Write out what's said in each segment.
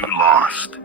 too lost.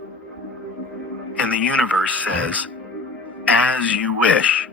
And the universe says, as you wish.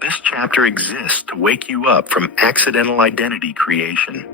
This chapter exists to wake you up from accidental identity creation.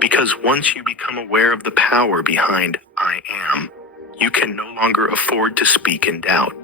Because once you become aware of the power behind I am, you can no longer afford to speak in doubt.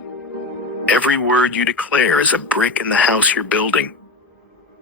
Every word you declare is a brick in the house you're building.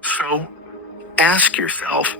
So, ask yourself,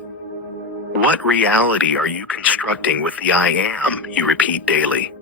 what reality are you constructing with the I am you repeat daily?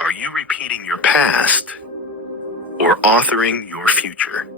Are you repeating your past or authoring your future?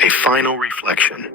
A final reflection.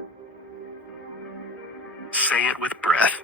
Say it with breath,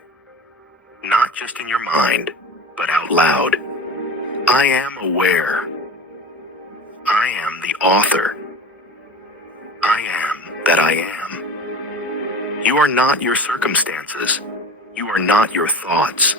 not just in your mind, but out loud. I am aware. I am the author. I am that I am. You are not your circumstances. You are not your thoughts.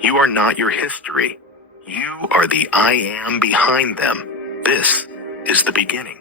You are not your history. You are the I am behind them. This is the beginning.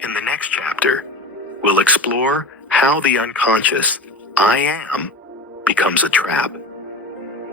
In the next chapter, we'll explore how the unconscious I am becomes a trap,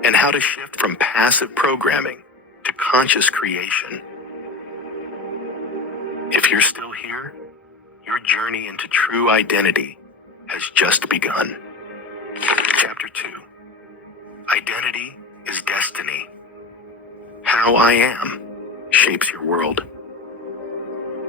and how to shift from passive programming to conscious creation. If you're still here, your journey into true identity has just begun. Chapter 2. Identity is destiny. How I am shapes your world.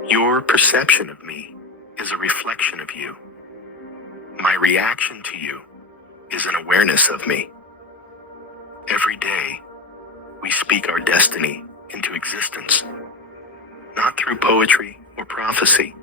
Your perception of me is a reflection of you. My reaction to you is an awareness of me. Every day, we speak our destiny into existence, not through poetry or prophecy,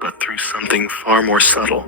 but through something far more subtle,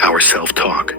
our self-talk.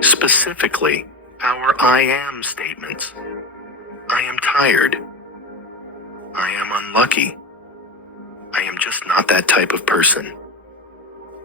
Specifically, our I am statements. I am tired. I am unlucky. I am just not that type of person.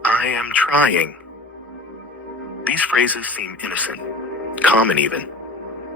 I am trying. These phrases seem innocent, common even,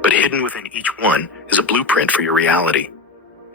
but hidden within each one is a blueprint for your reality.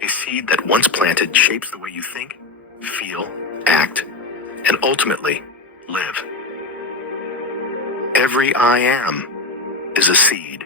A seed that once planted shapes the way you think, feel, act, and ultimately live. Every I am is a seed.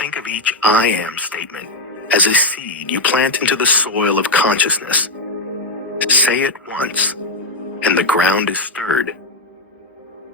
Think of each I am statement as a seed you plant into the soil of consciousness. Say it once, and the ground is stirred.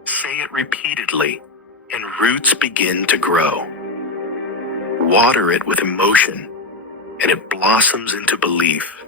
Say it repeatedly, and roots begin to grow. Water it with emotion, and it blossoms into belief.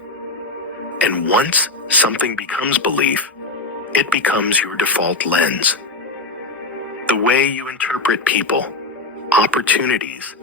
And once something becomes belief, it becomes your default lens. The way you interpret people, opportunities,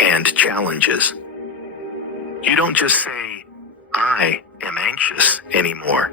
and challenges. You don't just say, I am anxious anymore.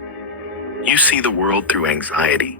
You see the world through anxiety.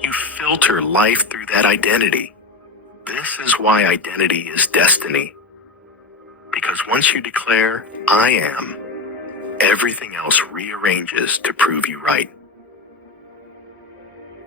You filter life through that identity. This is why identity is destiny. Because once you declare, I am, everything else rearranges to prove you right.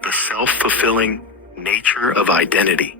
The self-fulfilling nature of identity.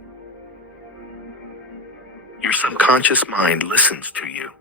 Your subconscious mind listens to you,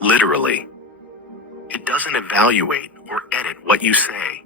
literally. It doesn't evaluate or edit what you say.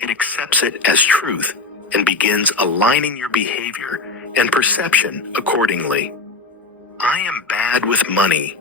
It accepts it as truth and begins aligning your behavior and perception accordingly. I am bad with money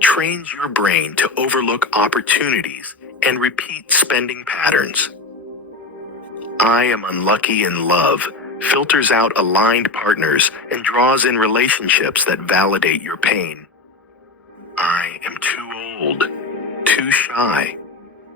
trains your brain to overlook opportunities and repeat spending patterns. I am unlucky in love filters out aligned partners and draws in relationships that validate your pain. I am too old, too shy,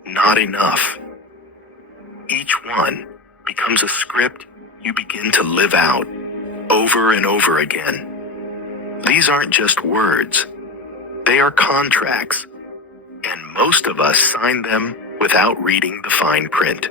not enough. Each one becomes a script you begin to live out over and over again. These aren't just words. They are contracts, and most of us sign them without reading the fine print.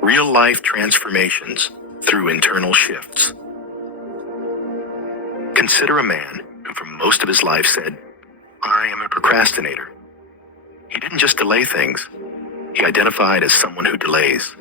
Real-life transformations through internal shifts. Consider a man who for most of his life said, I am a procrastinator. He didn't just delay things. He identified as someone who delays.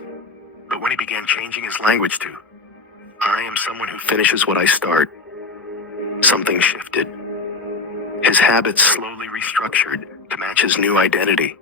But when he began changing his language to, I am someone who finishes what I start, something shifted. His habits slowly restructured to match his new identity.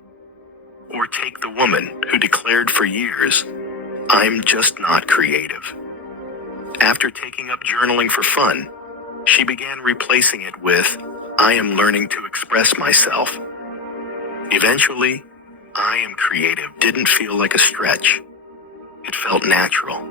Or take the woman who declared for years, I'm just not creative. After taking up journaling for fun, she began replacing it with, I am learning to express myself. Eventually, I am creative didn't feel like a stretch. It felt natural.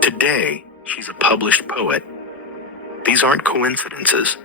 Today, she's a published poet. These aren't coincidences.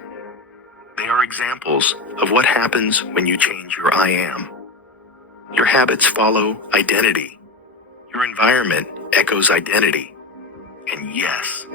They are examples of what happens when you change your I am. Your habits follow identity. Your environment echoes identity. And yes,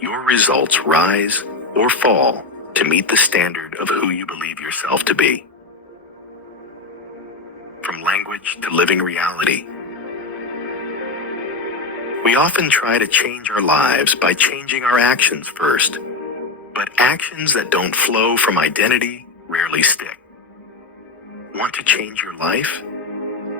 your results rise or fall to meet the standard of who you believe yourself to be. From language to living reality. We often try to change our lives by changing our actions first, but actions that don't flow from identity rarely stick. Want to change your life?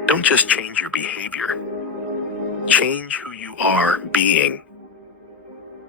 Don't just change your behavior. Change who you are being.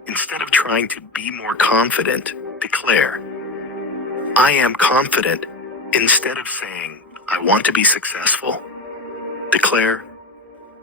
Instead of trying to be more confident, declare, I am confident. Instead of saying, I want to be successful, declare,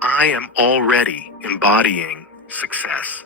I am already embodying success.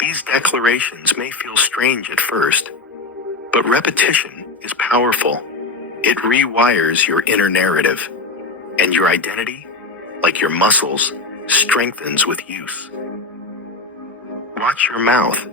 These declarations may feel strange at first, but repetition is powerful. It rewires your inner narrative, and your identity, like your muscles, strengthens with use. Watch your mouth.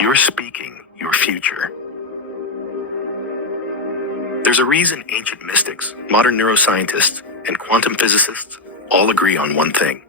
You're speaking your future. There's a reason ancient mystics, modern neuroscientists, and quantum physicists all agree on one thing.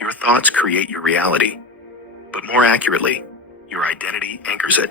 Your thoughts create your reality, but more accurately, your identity anchors it.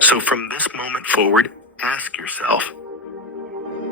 So from this moment forward, ask yourself,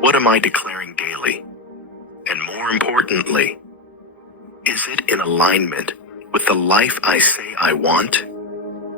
what am I declaring daily? And more importantly, is it in alignment with the life I say I want?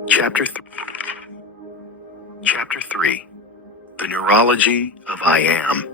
Chapter 3, The Neurology of I Am,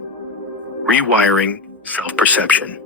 Rewiring Self-Perception.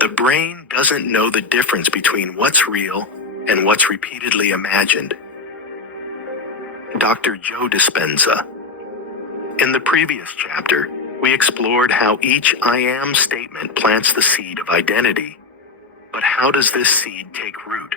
The brain doesn't know the difference between what's real and what's repeatedly imagined. Dr. Joe Dispenza. In the previous chapter, we explored how each I am statement plants the seed of identity. But how does this seed take root?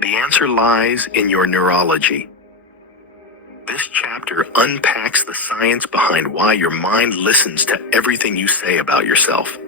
The answer lies in your neurology. This chapter unpacks the science behind why your mind listens to everything you say about yourself,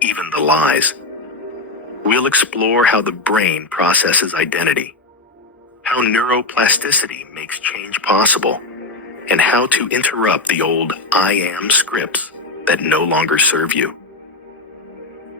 even the lies. We'll explore how the brain processes identity, how neuroplasticity makes change possible, and how to interrupt the old I am scripts that no longer serve you.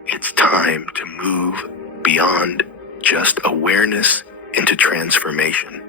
It's time to move beyond just awareness into transformation,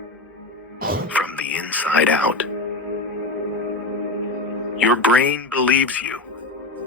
from the inside out. Your brain believes you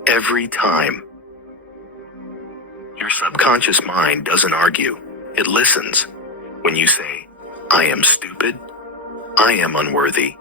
every time. Your subconscious mind doesn't argue, it listens. When you say, I am stupid, I am unworthy,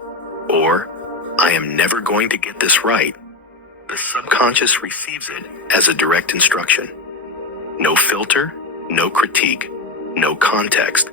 or I am never going to get this right, the subconscious receives it as a direct instruction. No filter, no critique, no context.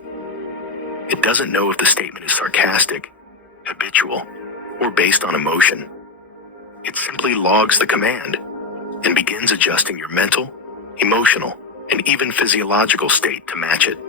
It doesn't know if the statement is sarcastic, habitual, or based on emotion. It simply logs the command and begins adjusting your mental, emotional, and even physiological state to match it.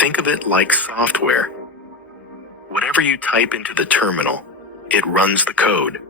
Think of it like software. Whatever you type into the terminal, it runs the code,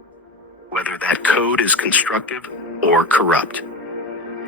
whether that code is constructive or corrupt.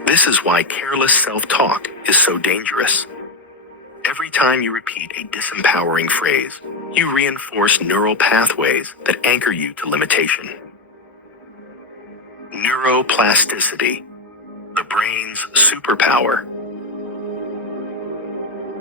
This is why careless self-talk is so dangerous. Every time you repeat a disempowering phrase, you reinforce neural pathways that anchor you to limitation. Neuroplasticity, the brain's superpower.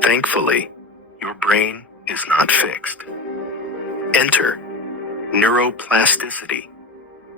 Thankfully, your brain is not fixed. Enter neuroplasticity,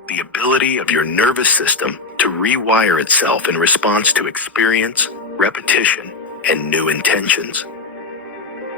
the ability of your nervous system to rewire itself in response to experience, repetition, and new intentions.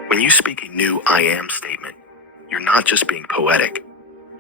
When you speak a new I am statement, you're not just being poetic.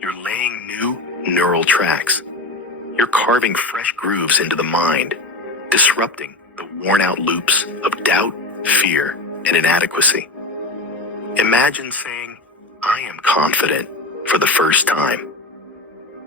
You're laying new neural tracks. You're carving fresh grooves into the mind, disrupting the worn-out loops of doubt, fear, and inadequacy. Imagine saying, I am confident for the first time.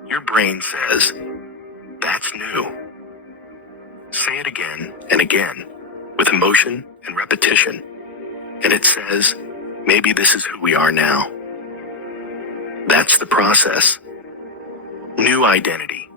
Your brain says, that's new. Say it again and again with emotion and repetition, and it says, maybe this is who we are now. That's the process. New identity,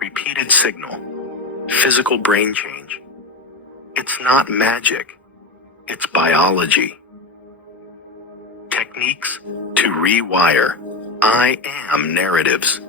repeated signal, physical brain change. It's not magic, it's biology. Techniques to rewire I am narratives.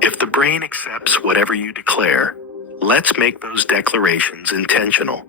If the brain accepts whatever you declare, let's make those declarations intentional.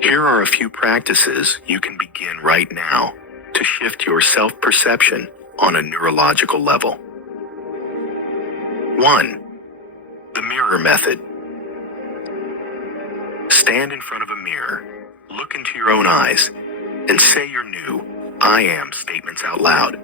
Here are a few practices you can begin right now to shift your self-perception on a neurological level. 1. The mirror method. Stand in front of a mirror, look into your own eyes, and say your new I am statements out loud.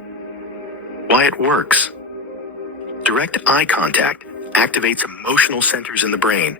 Why it works. Direct eye contact activates emotional centers in the brain,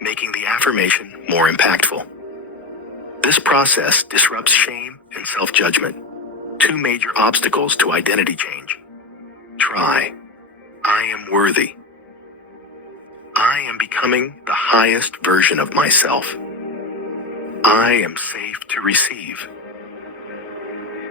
making the affirmation more impactful. This process disrupts shame and self-judgment, two major obstacles to identity change. Try. I am worthy. I am becoming the highest version of myself. I am safe to receive.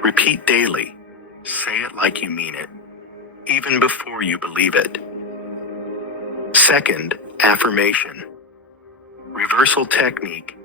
Repeat daily. Say it like you mean it, even before you believe it. Second, affirmation. Reversal technique.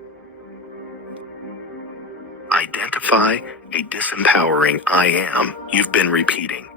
Identify a disempowering I am you've been repeating.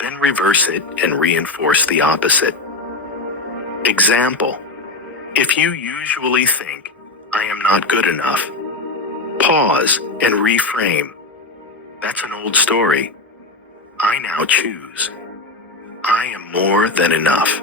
Then reverse it and reinforce the opposite. Example. If you usually think, I am not good enough, pause and reframe. That's an old story. I now choose. I am more than enough.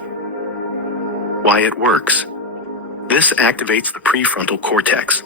Why it works. This activates the prefrontal cortex,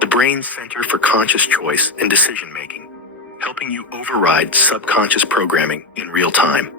the brain's center for conscious choice and decision-making, helping you override subconscious programming in real time.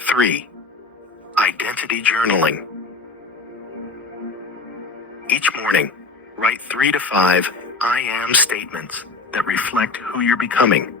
3. Identity journaling. Each morning, write 3 to 5 I am statements that reflect who you're becoming,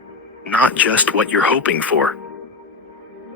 not just what you're hoping for.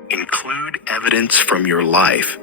Include evidence from your life,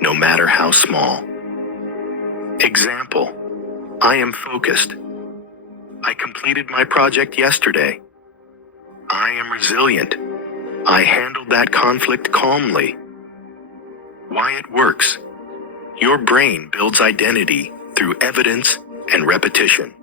no matter how small. Example. I am focused. I completed my project yesterday. I am resilient. I handled that conflict calmly. Why it works. Your brain builds identity through evidence and repetition.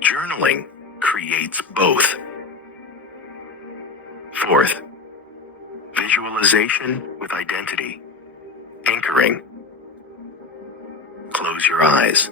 Journaling creates both. Fourth, visualization with identity. Anchoring. Close your eyes.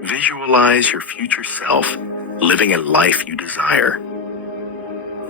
Visualize your future self living a life you desire.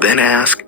Then ask,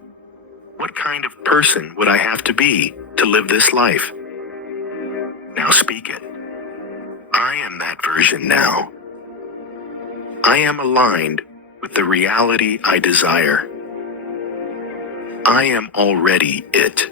what kind of person would I have to be to live this life? Now speak it. I am that version now. I am aligned with the reality I desire. I am already it.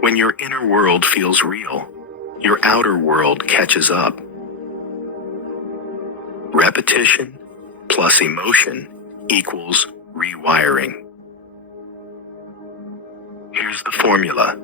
When your inner world feels real, your outer world catches up. Repetition plus emotion equals rewiring. Here's the formula.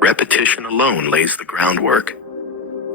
Repetition alone lays the groundwork.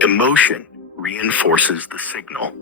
Emotion reinforces the signal.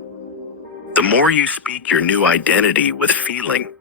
The more you speak your new identity with feeling,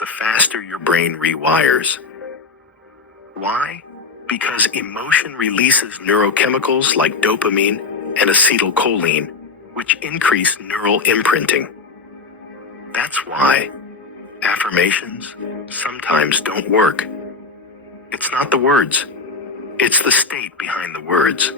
the faster your brain rewires. Why? Because emotion releases neurochemicals like dopamine and acetylcholine, which increase neural imprinting. That's why affirmations sometimes don't work. It's not the words, it's the state behind the words.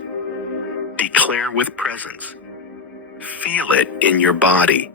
Declare with presence. Feel it in your body.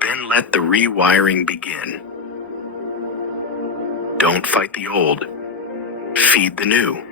Then let the rewiring begin. Don't fight the old. Feed the new.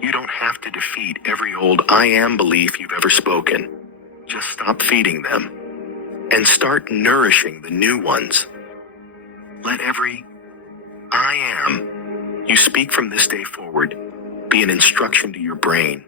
You don't have to defeat every old I am belief you've ever spoken. Just stop feeding them and start nourishing the new ones. Let every I am you speak from this day forward be an instruction to your brain,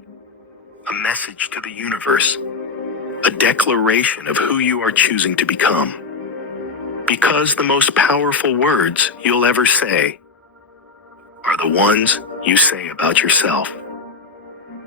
a message to the universe, a declaration of who you are choosing to become. Because the most powerful words you'll ever say are the ones you say about yourself.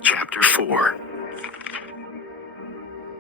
Chapter 4.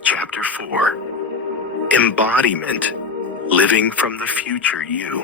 Chapter 4. Embodiment, living from the future you.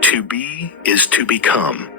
To be is to become.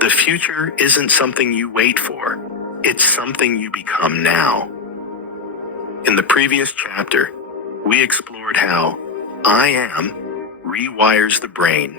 The future isn't something you wait for, it's something you become now. In the previous chapter, we explored how I am rewires the brain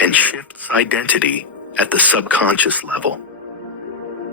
and shifts identity at the subconscious level.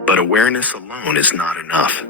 But awareness alone is not enough.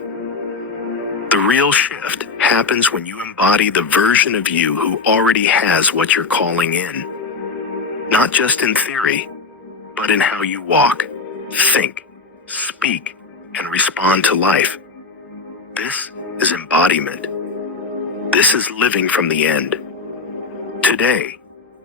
The real shift happens when you embody the version of you who already has what you're calling in. Not just in theory, but in how you walk, think, speak, and respond to life. This is embodiment. This is living from the end. Today,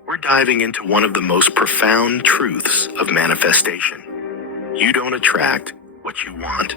we're diving into one of the most profound truths of manifestation. You don't attract what you want.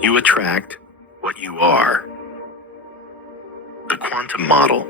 You attract what you are. The quantum model,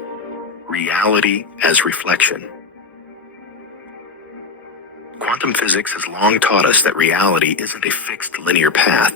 reality as reflection. Quantum physics has long taught us that reality isn't a fixed linear path.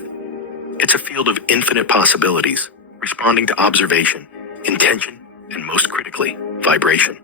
It's a field of infinite possibilities, responding to observation, intention, and most critically, vibration.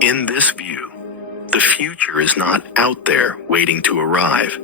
In this view, the future is not out there waiting to arrive.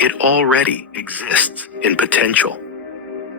It already exists in potential,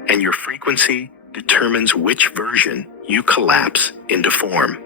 and your frequency determines which version you collapse into form.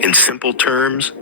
In simple terms,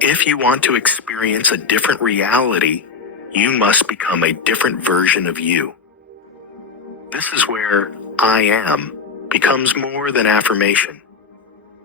if you want to experience a different reality, you must become a different version of you. This is where I am becomes more than affirmation.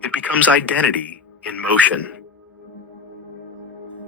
It becomes identity in motion.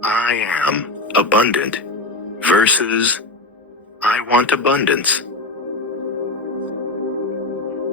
I am abundant versus I want abundance.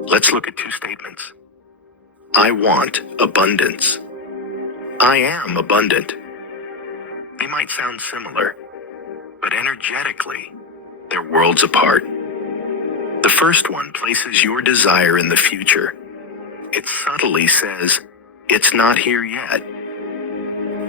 Let's look at two statements. I want abundance. I am abundant. They might sound similar, but energetically, they're worlds apart. The first one places your desire in the future. It subtly says, it's not here yet.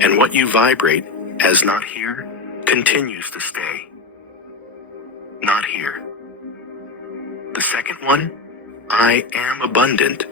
And what you vibrate as not here continues to stay. Not here. The second one, I am abundant,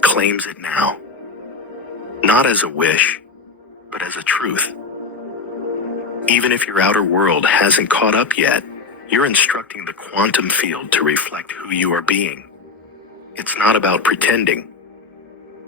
claims it now. Not as a wish, but as a truth. Even if your outer world hasn't caught up yet, you're instructing the quantum field to reflect who you are being. It's not about pretending.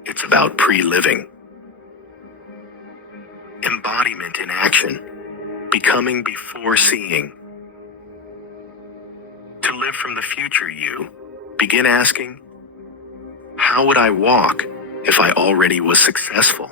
It's about pre-living. Embodiment in action, becoming before seeing. To live from the future you, begin asking, how would I walk if I already was successful?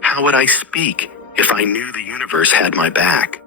How would I speak if I knew the universe had my back?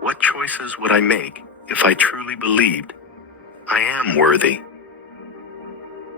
What choices would I make if I truly believed I am worthy?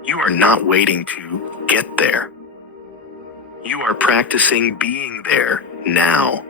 You are not waiting to get there. You are practicing being there now.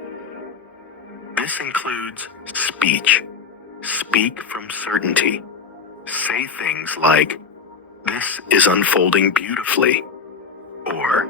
This includes speech. Speak from certainty. Say things like, this is unfolding beautifully, or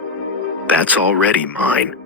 that's already mine.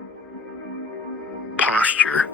Posture.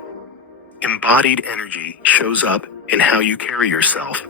Embodied energy shows up in how you carry yourself.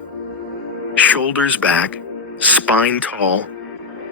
Shoulders back, spine tall,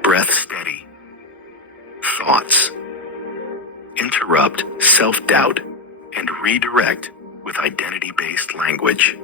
breath steady. Thoughts. Interrupt self-doubt and redirect with identity-based language.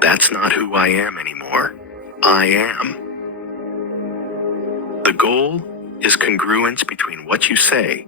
That's not who I am anymore. I am. The goal is congruence between what you say,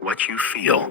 what you feel,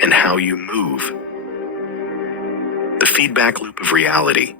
and how you move. The feedback loop of reality.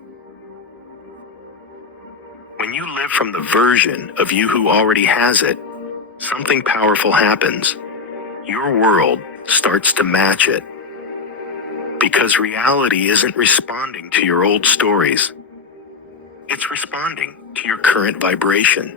When you live from the version of you who already has it, something powerful happens. Your world starts to match it. Because reality isn't responding to your old stories. It's responding to your current vibration.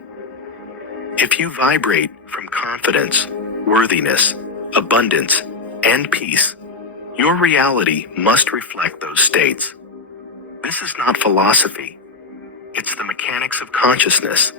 If you vibrate from confidence, worthiness, abundance, and peace, your reality must reflect those states. This is not philosophy. It's the mechanics of consciousness.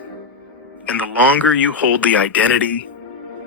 And the longer you hold the identity,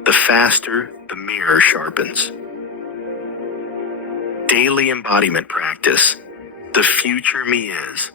the faster the mirror sharpens. Daily embodiment practice. The future me is.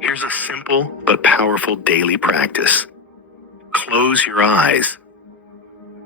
Here's a simple but powerful daily practice. Close your eyes.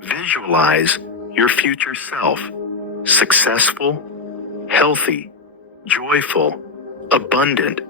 Visualize your future self, successful, healthy, joyful, abundant.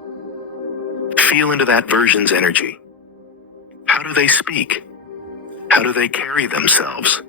Feel into that version's energy. How do they speak? How do they carry themselves?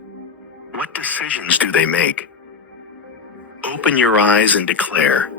What decisions do they make? Open your eyes and declare,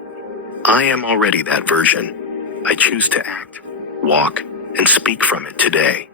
I am already that version. I choose to act, walk, and speak from it today.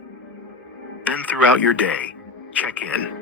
Then throughout your day, check in.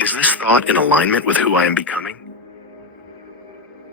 Is this thought in alignment with who I am becoming?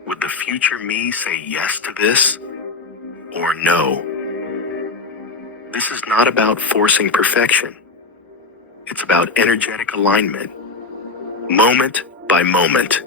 Would the future me say yes to this or no? This is not about forcing perfection. It's about energetic alignment, moment by moment.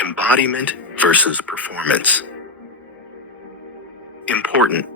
Embodiment versus performance. Important.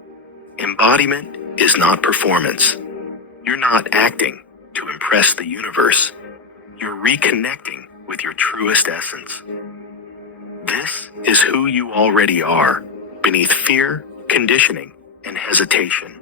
Embodiment is not performance. You're not acting to impress the universe. You're reconnecting with your truest essence. This is who you already are, beneath fear, conditioning, and hesitation.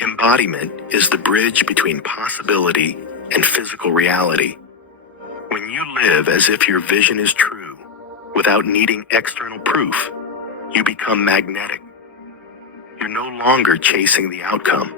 Embodiment is the bridge between possibility and physical reality. When you live as if your vision is true, without needing external proof, you become magnetic. You're no longer chasing the outcome.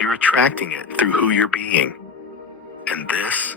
You're attracting it through who you're being. And this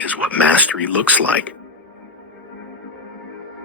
is what mastery looks like.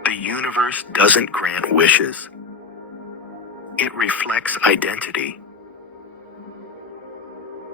The universe doesn't grant wishes. It reflects identity.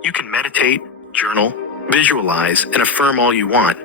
You can meditate, journal, visualize, and affirm all you want.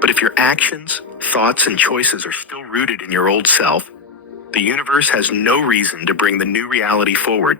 But if your actions, thoughts, and choices are still rooted in your old self, the universe has no reason to bring the new reality forward.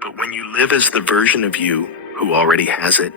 But when you live as the version of you who already has it,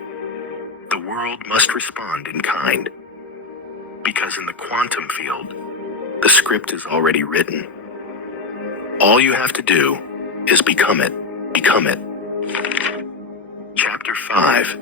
the world must respond in kind. Because in the quantum field, the script is already written. All you have to do is become it. Become it. Chapter 5.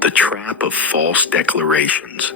The Trap of False Declarations.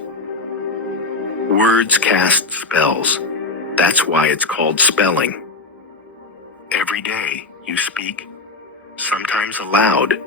Words cast spells. That's why it's called spelling. Every day you speak, sometimes aloud,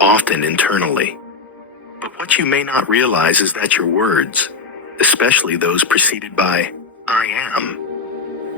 often internally. But what you may not realize is that your words, especially those preceded by I am,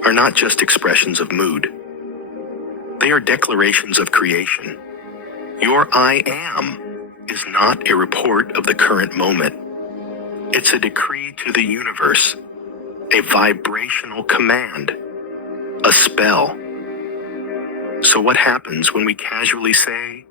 are not just expressions of mood. They are declarations of creation. Your I am is not a report of the current moment. It's a decree to the universe, a vibrational command, a spell. So what happens when we casually say,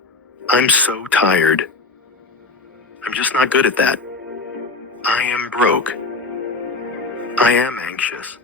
I'm so tired? I'm just not good at that. I am broke. I am anxious.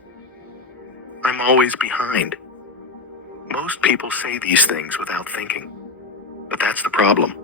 I'm always behind. Most people say these things without thinking, but that's the problem.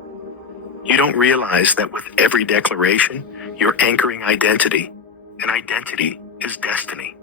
You don't realize that with every declaration, you're anchoring identity, and identity is destiny.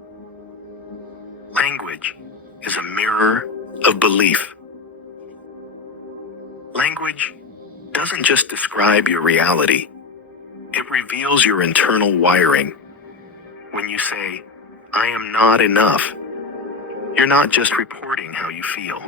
Language is a mirror of belief. Language doesn't just describe your reality, it reveals your internal wiring. When you say, I am not enough, you're not just reporting how you feel.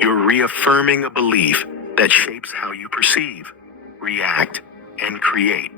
You're reaffirming a belief that shapes how you perceive, react, and create.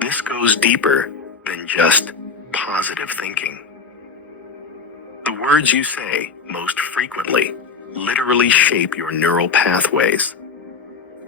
This goes deeper than just positive thinking. The words you say most frequently literally shape your neural pathways.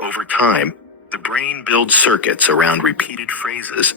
Over time, the brain builds circuits around repeated phrases,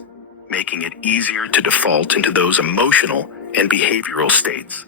making it easier to default into those emotional and behavioral states.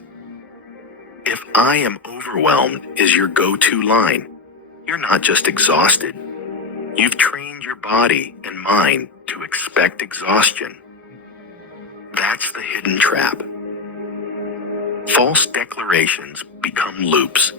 If I am overwhelmed is your go-to line, you're not just exhausted. You've trained your body and mind to expect exhaustion. That's the hidden trap. False declarations become loops.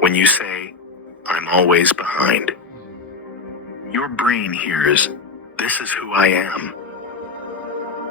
When you say, I'm always behind, your brain hears, this is who I am.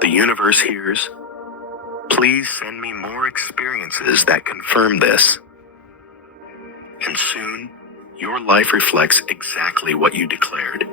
The universe hears, please send me more experiences that confirm this. And soon, your life reflects exactly what you declared.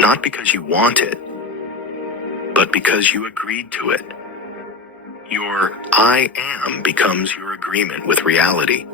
not because you want it, but because you agreed to it. Your I am becomes your agreement with reality.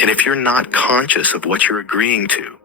And if you're not conscious of what you're agreeing to,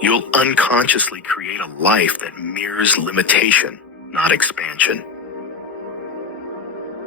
you'll unconsciously create a life that mirrors limitation, not expansion.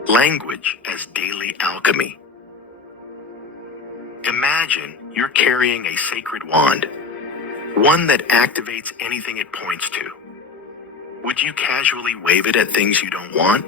Language as daily alchemy. Imagine you're carrying a sacred wand, one that activates anything it points to. Would you casually wave it at things you don't want?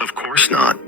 Of course not.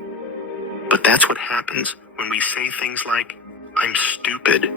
But that's what happens when we say things like, "I'm stupid.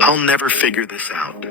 I'll never figure this out.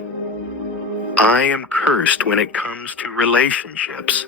I am cursed when it comes to relationships."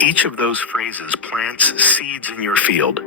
Each of those phrases plants seeds in your field,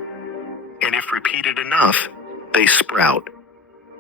and if repeated enough, they sprout,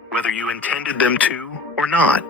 whether you intended them to or not.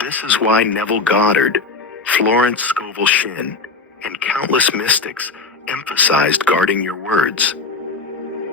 This is why Neville Goddard, Florence Scovel Shinn, and countless mystics emphasized guarding your words,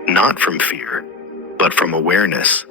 not from fear, but from awareness.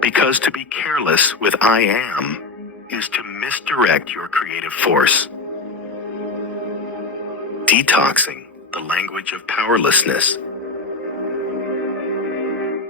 Because to be careless with I am is to misdirect your creative force. Detoxing the language of powerlessness.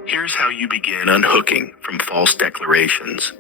Here's how you begin unhooking from false declarations.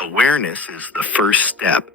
Awareness is the first step.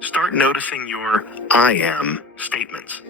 Start noticing your I am statements,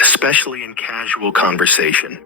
especially in casual conversation.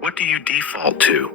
What do you default to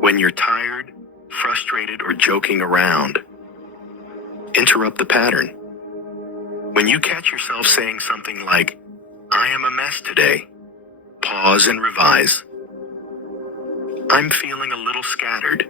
when you're tired, frustrated, or joking around? Interrupt the pattern. When you catch yourself saying something like, "I am a mess today," pause and revise. "I'm feeling a little scattered,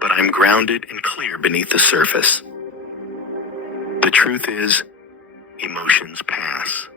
but I'm grounded and clear beneath the surface." The truth is, emotions pass,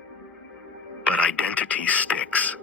but identity sticks.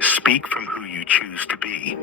Speak from who you choose to be,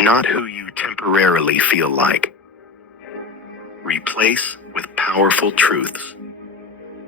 not who you temporarily feel like. Replace with powerful truths.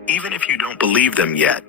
Even if you don't believe them yet,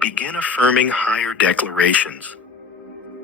begin affirming higher declarations.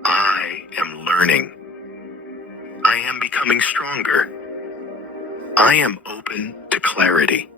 I am learning. I am becoming stronger. I am open to clarity.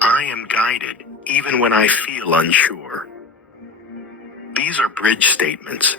I am guided even when I feel unsure. These are bridge statements,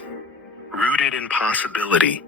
rooted in possibility,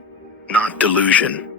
not delusion.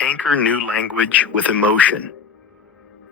Anchor new language with emotion.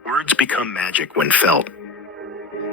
Words become magic when felt.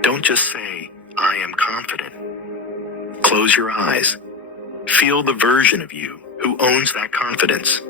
Don't just say, "I am confident." Close your eyes. Feel the version of you who owns that confidence.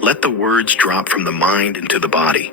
Let the words drop from the mind into the body.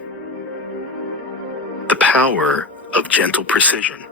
The power of gentle precision.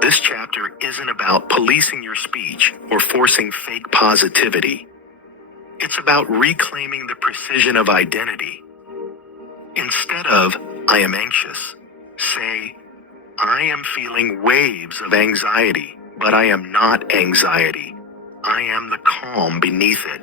This chapter isn't about policing your speech or forcing fake positivity. It's about reclaiming the precision of identity. Instead of, "I am anxious," say, "I am feeling waves of anxiety, but I am not anxiety. I am the calm beneath it."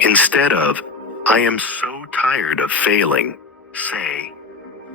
Instead of, "I am so tired of failing," say,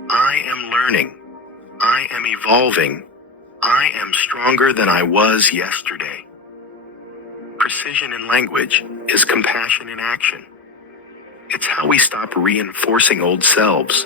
"I am learning. I am evolving. I am stronger than I was yesterday." Precision in language is compassion in action. It's how we stop reinforcing old selves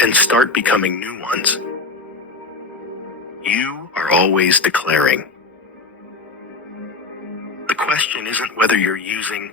and start becoming new ones. You are always declaring. The question isn't whether you're using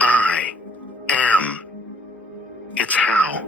I am. It's how.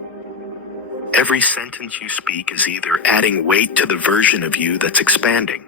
Every sentence you speak is either adding weight to the version of you that's expanding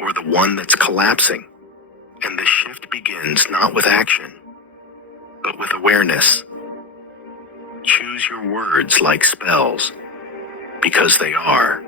or the one that's collapsing. And the shift begins not with action, but with awareness. Choose your words like spells, because they are.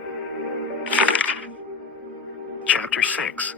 Chapter 6.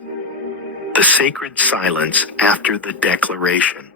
The sacred silence after the declaration.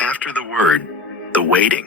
After the word, the waiting.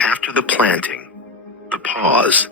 After the planting, the pause.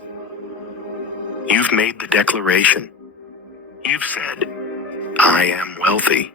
You've made the declaration. You've said, "I am wealthy.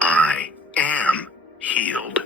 I am healed.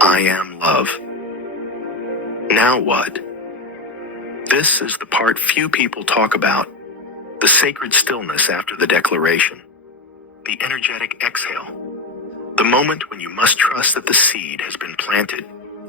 I am love." Now what? This is the part few people talk about, the sacred stillness after the declaration. the energetic exhale, the moment when you must trust that the seed has been planted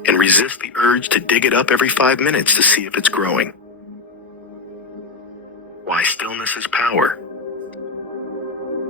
and resist the urge to dig it up every 5 minutes to see if it's growing. Why stillness is power.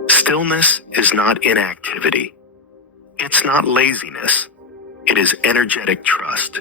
Stillness is not inactivity. It's not laziness. It is energetic trust.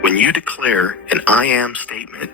When you declare an I am statement,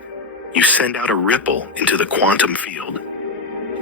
you send out a ripple into the quantum field,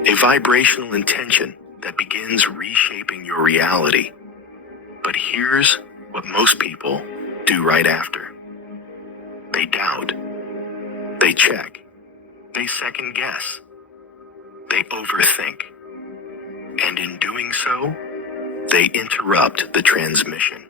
a vibrational intention that begins reshaping your reality. But here's what most people do right after. They doubt. They check. They second guess. They overthink. And in doing so, they interrupt the transmission.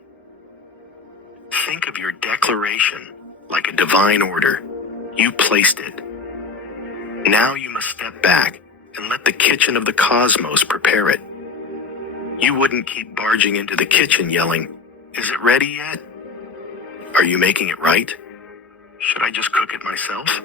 Think of your declaration like a divine order. You placed it. Now you must step back and let the kitchen of the cosmos prepare it. You wouldn't keep barging into the kitchen yelling, "Is it ready yet? Are you making it right? Should I just cook it myself?"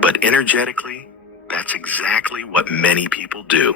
But energetically, that's exactly what many people do.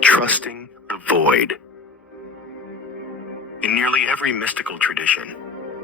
Trusting the void. In nearly every mystical tradition,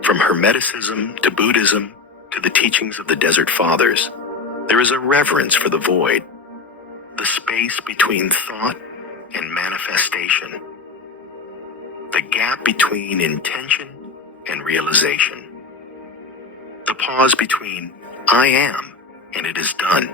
from Hermeticism to Buddhism to the teachings of the Desert Fathers, there is a reverence for the void, the space between thought and manifestation, the gap between intention and realization, the pause between I am and it is done.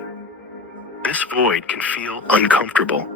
This void can feel uncomfortable.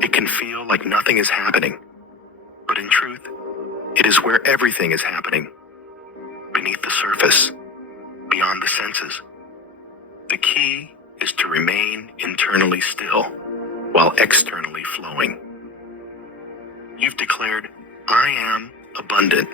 It can feel like nothing is happening. But in truth, it is where everything is happening. Beneath the surface, beyond the senses. The key is to remain internally still while externally flowing. You've declared, I am abundant.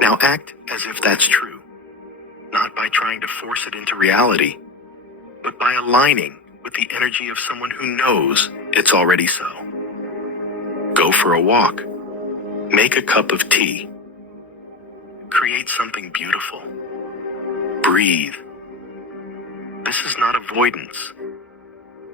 Now act as if that's true, not by trying to force it into reality, but by aligning with the energy of someone who knows it's already so. Go for a walk. Make a cup of tea. Create something beautiful. Breathe. This is not avoidance.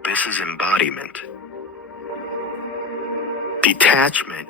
This is embodiment. Detachment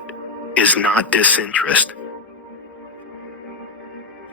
is not disinterest.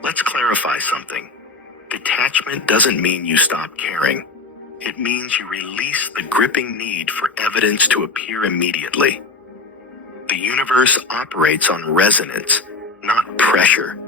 Let's clarify something. Detachment doesn't mean you stop caring. It means you release the gripping need for evidence to appear immediately. The universe operates on resonance, not pressure.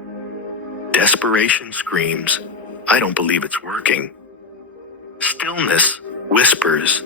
Desperation screams, I don't believe it's working. Stillness whispers,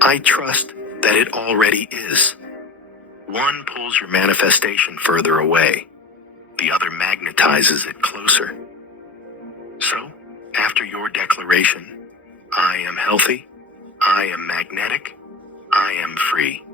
I trust that it already is. One pulls your manifestation further away. The other magnetizes it closer. So, after your declaration, I am healthy, I am magnetic, I am free.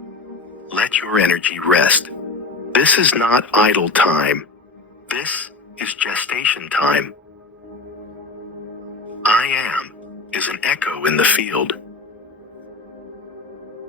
Let your energy rest. This is not idle time. This is gestation time. I am is an echo in the field.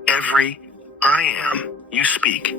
Every I am you speak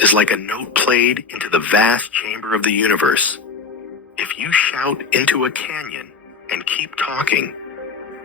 is like a note played into the vast chamber of the universe. If you shout into a canyon and keep talking,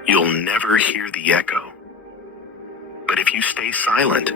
you'll never hear the echo. But if you stay silent,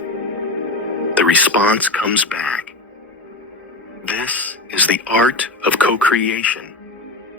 the response comes back. This is the art of co-creation.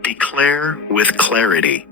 Declare with clarity.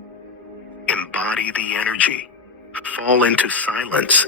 Embody the energy. Fall into silence.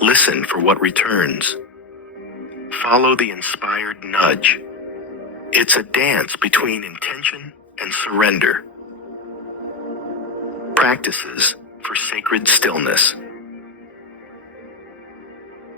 Listen for what returns. Follow the inspired nudge. It's a dance between intention and surrender. Practices for sacred stillness.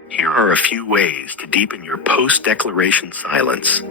Here are a few ways to deepen your post-declaration silence.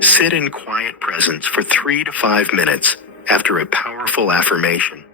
Sit in quiet presence for 3 to 5 minutes after a powerful affirmation.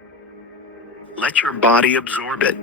Let your body absorb it.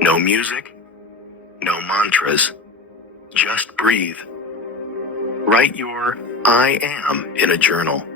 No music, no mantras, just breathe. Write your I am in a journal.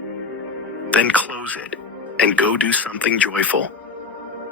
Then close it and go do something joyful.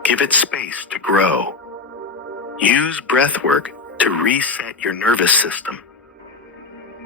Give it space to grow. Use breath work to reset your nervous system.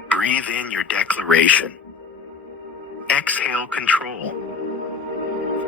Breathe in your declaration. Exhale control.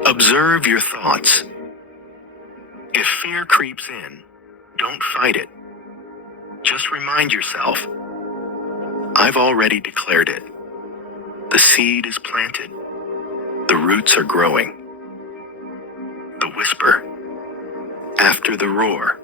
Observe your thoughts. If fear creeps in, Don't fight it. Just remind yourself, I've already declared it. The seed is planted. The roots are growing. The whisper, after the roar.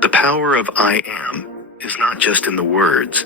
The power of I am is not just in the words.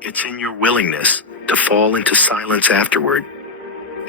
It's in your willingness to fall into silence afterward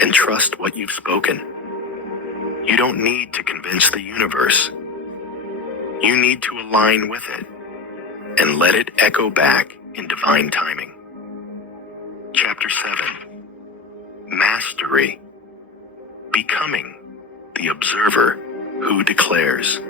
and trust what you've spoken. You don't need to convince the universe. You need to align with it and let it echo back in divine timing. Chapter 7. Mastery. Becoming the observer who declares.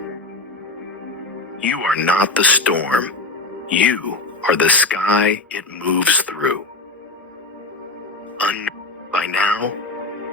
You are not the storm. You are the sky it moves through. By now,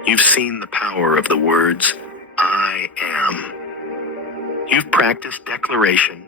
you've seen the power of the words, I am. You've practiced declaration,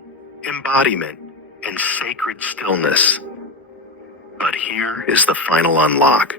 embodiment, and sacred stillness. But here is the final unlock,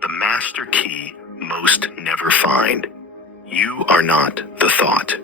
the master key most never find. You are not the thought.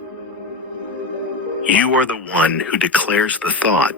You are the one who declares the thought.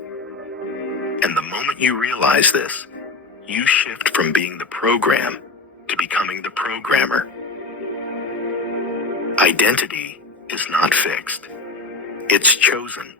And the moment you realize this, you shift from being the program to becoming the programmer. Identity is not fixed. It's chosen.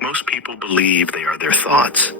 Most people believe they are their thoughts.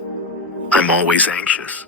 I'm always anxious.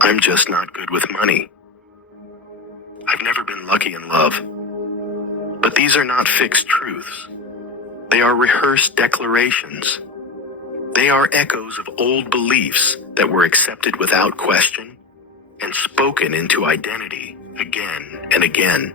I'm just not good with money. I've never been lucky in love. But these are not fixed truths. They are rehearsed declarations. They are echoes of old beliefs that were accepted without question and spoken into identity again and again.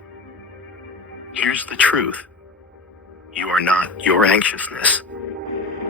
Here's the truth. You are not your anxiousness.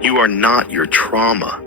You are not your trauma.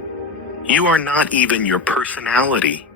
You are not even your personality.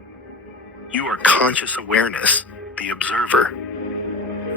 You are conscious awareness, the observer.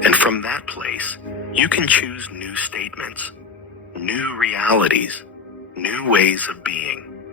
And from that place, you can choose new statements, new realities, new ways of being.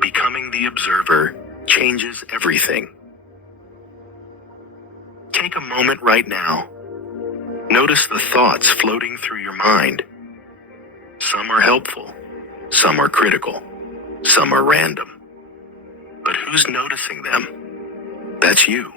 Becoming the observer changes everything. Take a moment right now. Notice the thoughts floating through your mind. Some are helpful, some are critical, some are random. But who's noticing them? That's you.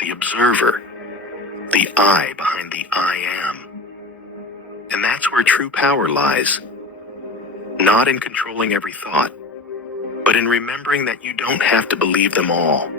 The observer, the I behind the I am. And that's where true power lies. Not in controlling every thought, but in remembering that you don't have to believe them all.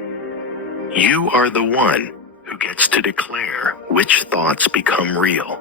You are the one who gets to declare which thoughts become real.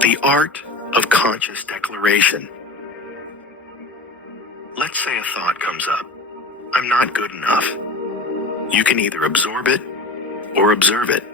The art of conscious declaration. Let's say a thought comes up. I'm not good enough. You can either absorb it or observe it.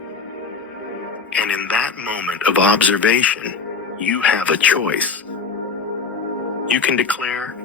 And in that moment of observation, you have a choice. You can declare,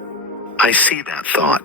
I see that thought,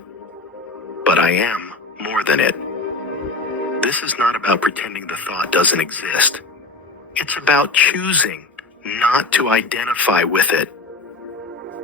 but I am more than it. This is not about pretending the thought doesn't exist. It's about choosing not to identify with it.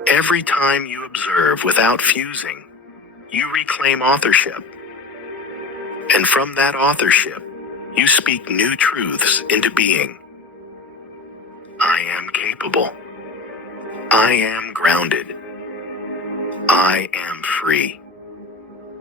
Every time you observe without fusing, you reclaim authorship. And from that authorship, you speak new truths into being. I am capable. I am grounded. I am free.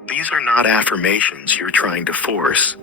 These are not affirmations you're trying to force.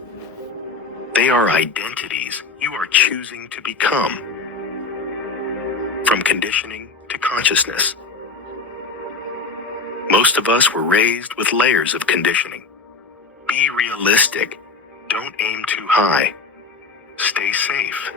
They are identities you are choosing to become. From conditioning to consciousness. Most of us were raised with layers of conditioning. Be realistic. Don't aim too high. Stay safe.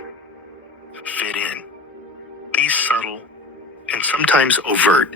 Fit in. These subtle and sometimes overt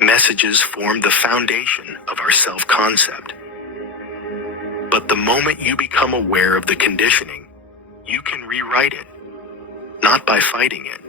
messages form the foundation of our self-concept. But the moment you become aware of the conditioning, you can rewrite it, not by fighting it,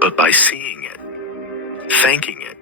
but by seeing it, thanking it,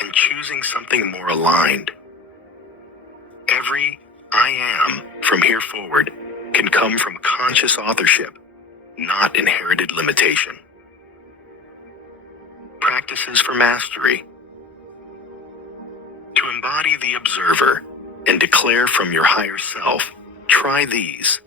and choosing something more aligned. Every I am from here forward can come from conscious authorship, not inherited limitation. Practices for mastery. To embody the observer and declare from your higher self, try these.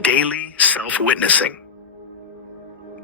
Daily self-witnessing.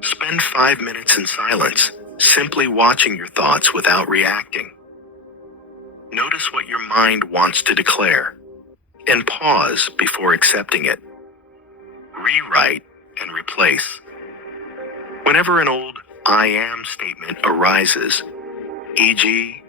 Spend 5 minutes in silence, simply watching your thoughts without reacting. Notice what your mind wants to declare, and pause before accepting it. Rewrite and replace. Whenever an old "I am" statement arises, e.g.,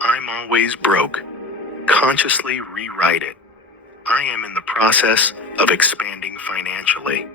"I'm always broke," consciously rewrite it. "I am in the process of expanding financially."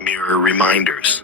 Mirror reminders.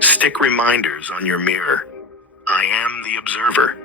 Stick reminders on your mirror. "I am the observer."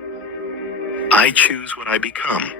"I choose what I become."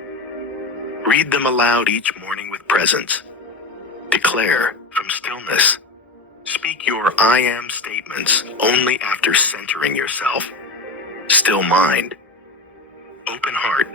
Read them aloud each morning with presence. Declare from stillness. Speak your "I am" statements only after centering yourself. Still mind. Open heart.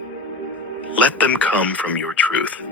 Let them come from your truth,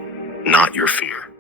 not your fear.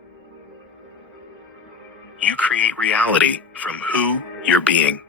You create reality from who you're being.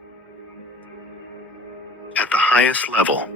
At the highest level,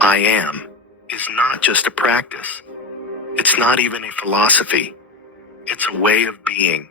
"I am" is not just a practice. It's not even a philosophy. It's a way of being.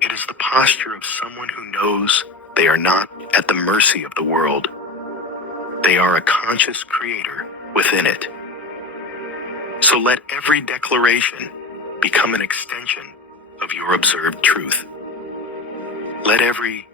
It is the posture of someone who knows they are not at the mercy of the world. They are a conscious creator within it. So let every declaration become an extension of your observed truth. Let every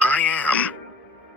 "I am"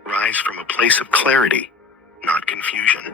rise from a place of clarity, not confusion.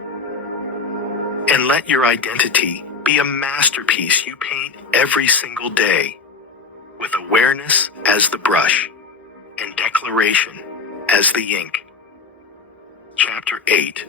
And let your identity be a masterpiece you paint every single day, with awareness as the brush and declaration as the ink. Chapter 8.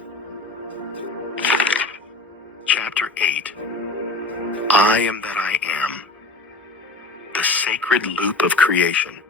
Chapter 8. I am that I am. The sacred loop of creation.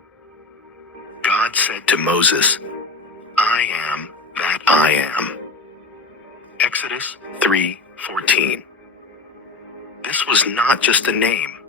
God said to Moses, "I am that I am." Exodus 3:14. This was not just a name.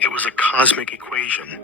It was a cosmic equation.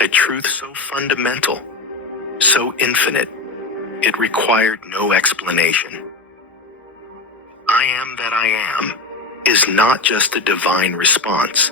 A truth so fundamental, so infinite, it required no explanation. I am that I am is not just a divine response.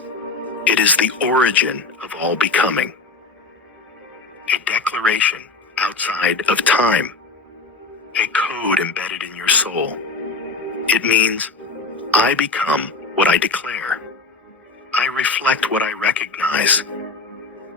It is the origin of all becoming. A declaration outside of time. A code embedded in your soul. It means, I become what I declare. I reflect what I recognize.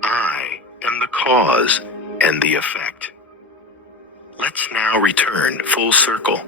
I am the cause and the effect. Let's now return full circle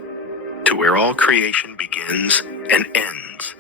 to where all creation begins and ends,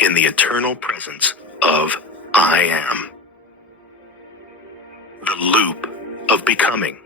in the eternal presence of I am. The loop of becoming.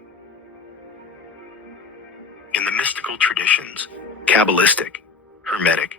In the mystical traditions, Kabbalistic, Hermetic,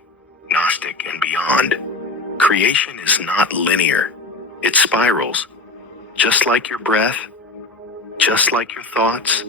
Gnostic, and beyond, creation is not linear. It spirals, just like your breath, just like your thoughts,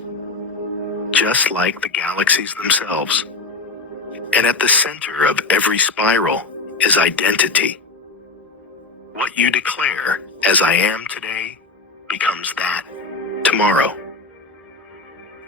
just like the galaxies themselves. And at the center of every spiral is identity. What you declare as I am today becomes that tomorrow.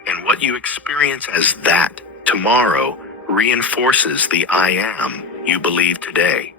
And what you experience as that tomorrow reinforces the I am you believe today.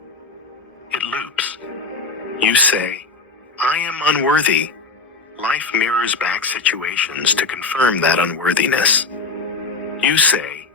It loops. You say, I am unworthy. Life mirrors back situations to confirm that unworthiness. You say,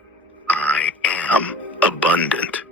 I am abundant.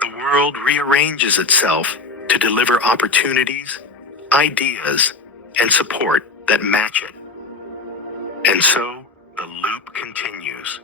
The world rearranges itself to deliver opportunities, ideas, and support that match it. And so the loop continues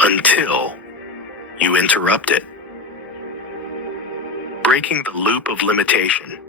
until you interrupt it. Breaking the loop of limitation.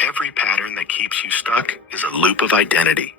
Every pattern that keeps you stuck is a loop of identity.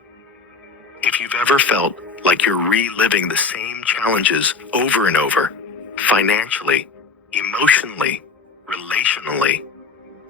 If you've ever felt like you're reliving the same challenges over and over, financially, emotionally, relationally,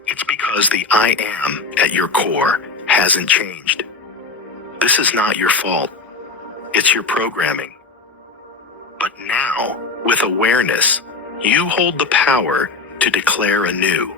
it's because the I am at your core hasn't changed. This is not your fault. It's your programming. But now, with awareness, you hold the power to declare anew.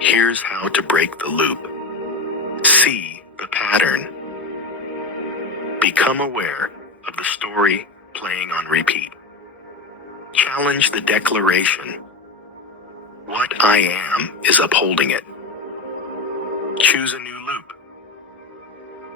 Here's how to break the loop. See the pattern. Become aware of the story playing on repeat. Challenge the declaration. What I am is upholding it. Choose a new loop.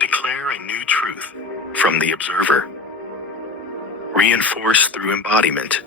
Declare a new truth from the observer. Reinforce through embodiment.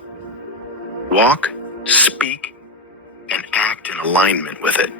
Walk, speak, and act in alignment with it.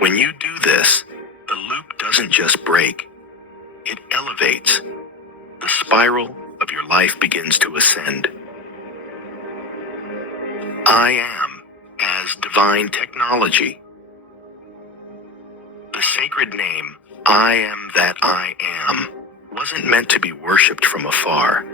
When you do this, the loop doesn't just break, it elevates. The spiral of your life begins to ascend. I am as divine technology. The sacred name, I am that I am, wasn't meant to be worshipped from afar.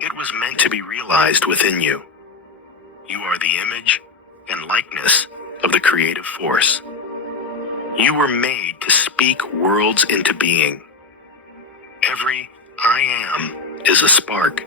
It was meant to be realized within you. You are the image and likeness of the creative force. You were made to speak worlds into being. Every I am is a spark.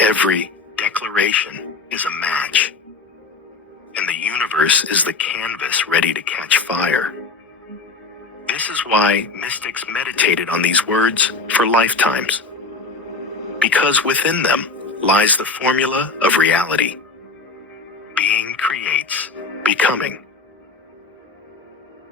Every declaration is a match. And the universe is the canvas ready to catch fire. This is why mystics meditated on these words for lifetimes. Because within them lies the formula of reality. Being creates becoming.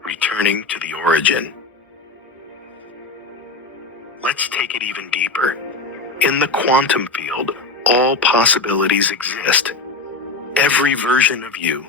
Returning to the origin. Let's take it even deeper. In the quantum field, all possibilities exist. Every version of you,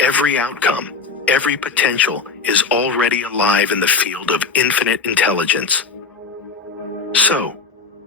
every outcome, every potential is already alive in the field of infinite intelligence. So,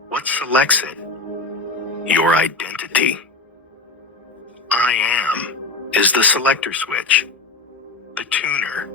what selects it? Your identity. I am is the selector switch, the tuner,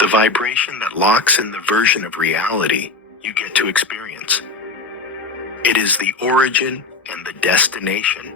the vibration that locks in the version of reality you get to experience. It is the origin and the destination,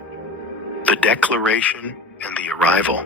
the declaration and the arrival,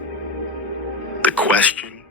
the question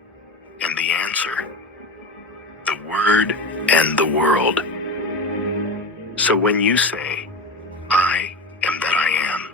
and the answer, the word and the world. So when you say, I am that I am,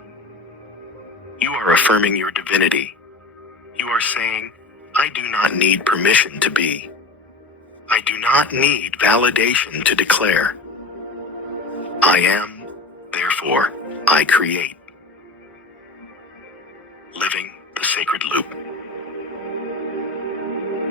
you are affirming your divinity. You are saying, I do not need permission to be. I do not need validation to declare. I am, therefore, I create. Living the sacred loop.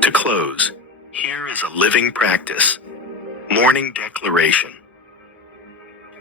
To close, here is a living practice. Morning declaration.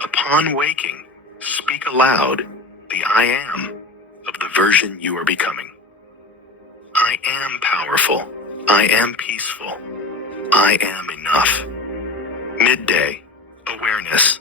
Upon waking, speak aloud the I am of the version you are becoming. I am powerful. I am peaceful. I am enough. Midday, awareness.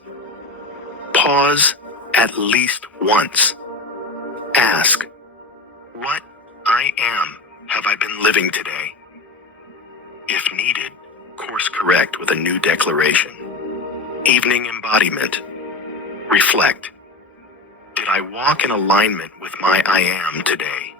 Pause at least once. Ask, what I am have I been living today? If needed, course correct with a new declaration. Evening embodiment. Reflect. Did I walk in alignment with my I am today?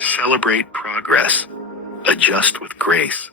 Celebrate progress. Adjust with grace.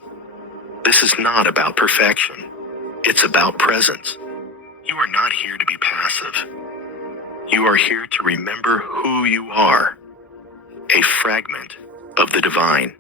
This is not about perfection. It's about presence. You are not here to be passive. You are here to remember who you are. A fragment of the divine.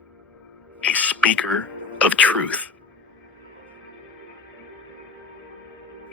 A speaker of truth.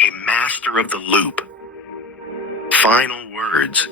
A master of the loop. Final words.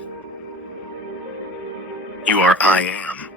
You are I am.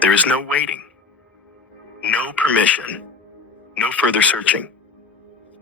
There is no waiting. No permission. No further searching.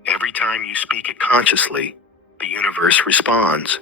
Every time you speak it consciously, the universe responds.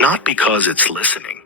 Not because it's listening,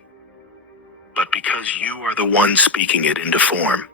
but because you are the one speaking it into form.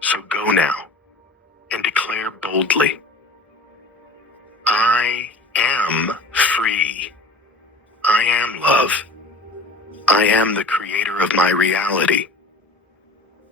So go now and declare boldly, I am free. I am love. I am the creator of my reality.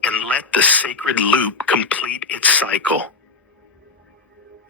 And let the sacred loop complete its cycle.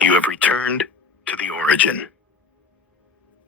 You have returned to the origin.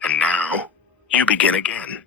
And now you begin again.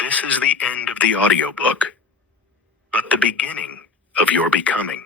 This is the end of the audiobook, but the beginning of your becoming.